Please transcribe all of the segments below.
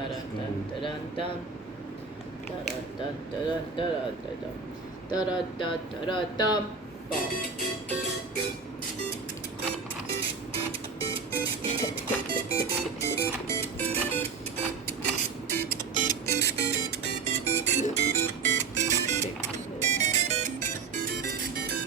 I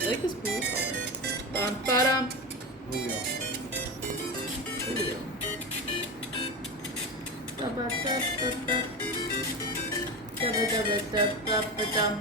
like this blue color. Bum, ba-dum. Ooh. Ba-ba-da-ba-ba. Da-ba-da-ba-da-ba-ba-dum.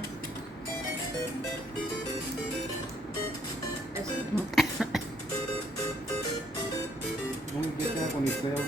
¿Dónde está con el feo?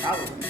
Probably.